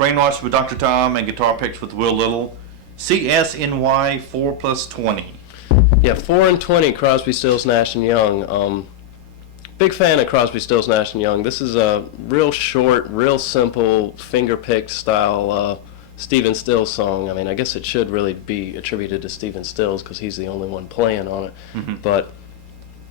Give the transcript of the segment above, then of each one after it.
Brainwash with Dr. Tom and Guitar Picks with Will Little. CSNY 4+20. Yeah, 4 and 20, Crosby, Stills, Nash and Young. Big fan of Crosby, Stills, Nash and Young. This is a real short, real simple, finger-picked style Stephen Stills song. I mean, I guess it should really be attributed to Stephen Stills because he's the only one playing on it. Mm-hmm. But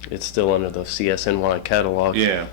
it's still under the CSNY catalog. Yeah.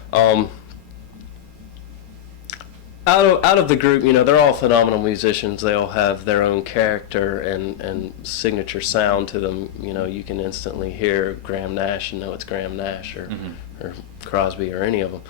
Out of the group, you know, they're all phenomenal musicians. They all have their own character and signature sound to them. You know, you can instantly hear Graham Nash and know it's Graham Nash or Crosby or any of them,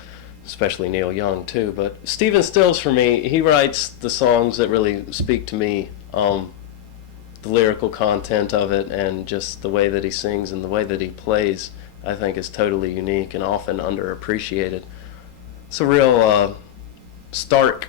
especially Neil Young too. But Stephen Stills, for me, he writes the songs that really speak to me. The lyrical content of it and just the way that he sings and the way that he plays, I think, is totally unique and often underappreciated. It's a real stark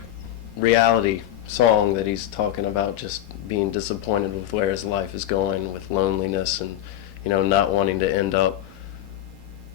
reality song that he's talking about just being disappointed with where his life is going, with loneliness and, you know, not wanting to end up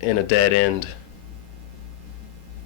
in a dead-end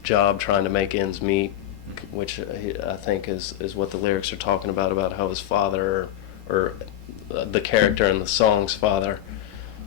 job trying to make ends meet, which I think is what the lyrics are talking about how his father or the character in the song's father,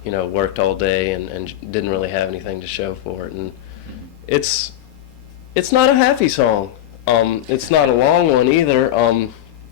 you know, worked all day and didn't really have anything to show for it. And it's not a happy song. It's not a long one either.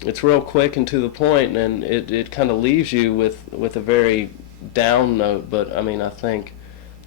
It's real quick and to the point, and it kind of leaves you with a very down note. But I mean, I think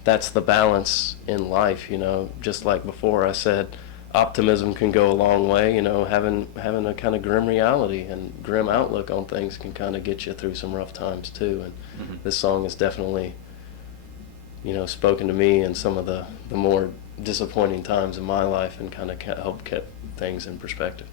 that's the balance in life. You know, just like before I said, optimism can go a long way. You know, having a kind of grim reality and grim outlook on things can kind of get you through some rough times too. And this song has definitely, you know, spoken to me in some of the more disappointing times in my life and kind of helped keep things in perspective.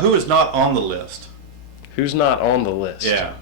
Who is not on the list? Who's not on the list? Yeah.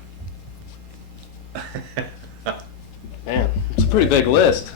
Man, it's a pretty big list.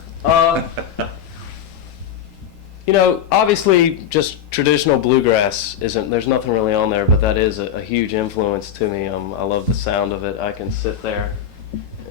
You know, obviously just traditional bluegrass there's nothing really on there, but that is a huge influence to me. I love the sound of it. I can sit there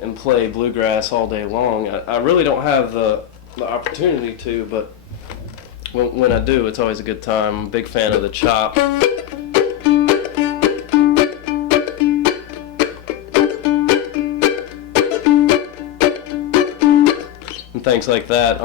and play bluegrass all day long. I really don't have the opportunity to, but when I do, it's always a good time. I'm a big fan of the chop. And things like that.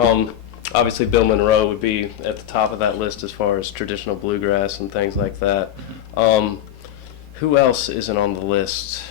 Obviously Bill Monroe would be at the top of that list as far as traditional bluegrass and things like that. Who else isn't on the list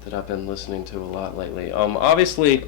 that I've been listening to a lot lately? Obviously,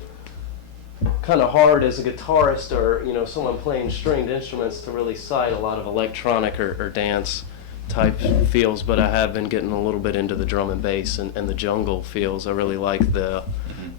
kind of hard as a guitarist or, you know, someone playing stringed instruments to really cite a lot of electronic or dance type feels, but I have been getting a little bit into the drum and bass and the jungle feels. I really like the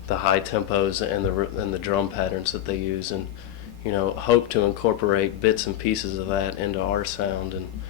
high tempos and the drum patterns that they use, and, you know, hope to incorporate bits and pieces of that into our sound, and,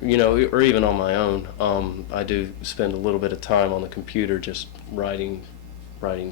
you know, or even on my own. I do spend a little bit of time on the computer just writing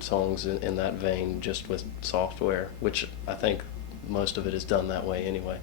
songs in that vein, just with software, which I think most of it is done that way anyway.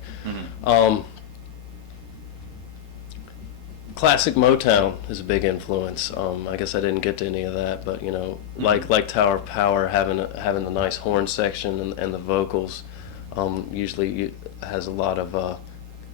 Classic Motown is a big influence. I guess I didn't get to any of that, but, you know, like Tower of Power, having the nice horn section and the vocals, usually has a lot of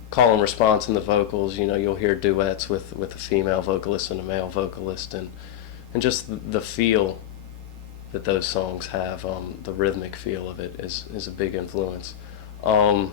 call and response in the vocals. You know, you'll hear duets with a female vocalist and a male vocalist, and just the feel that those songs have, the rhythmic feel of it is a big influence. A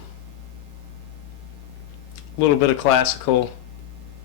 little bit of classical,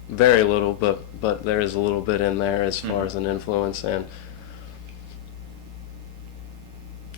very little, but there is a little bit in there as far as an influence, and,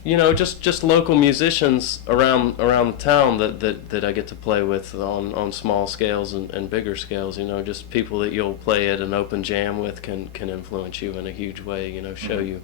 you know, just local musicians around the town that I get to play with on small scales and bigger scales. You know, just people that you'll play at an open jam with can influence you in a huge way. You know, show you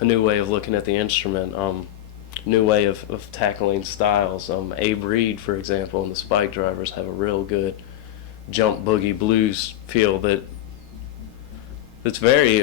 a new way of looking at the instrument, new way of tackling styles. Abe Reed, for example, and the Spike Drivers have a real good jump boogie blues feel that's very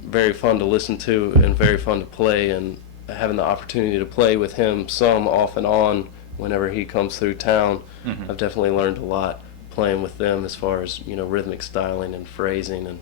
very fun to listen to and very fun to play, and having the opportunity to play with him some off and on whenever he comes through town, I've definitely learned a lot playing with them as far as, you know, rhythmic styling and phrasing and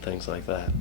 things like that.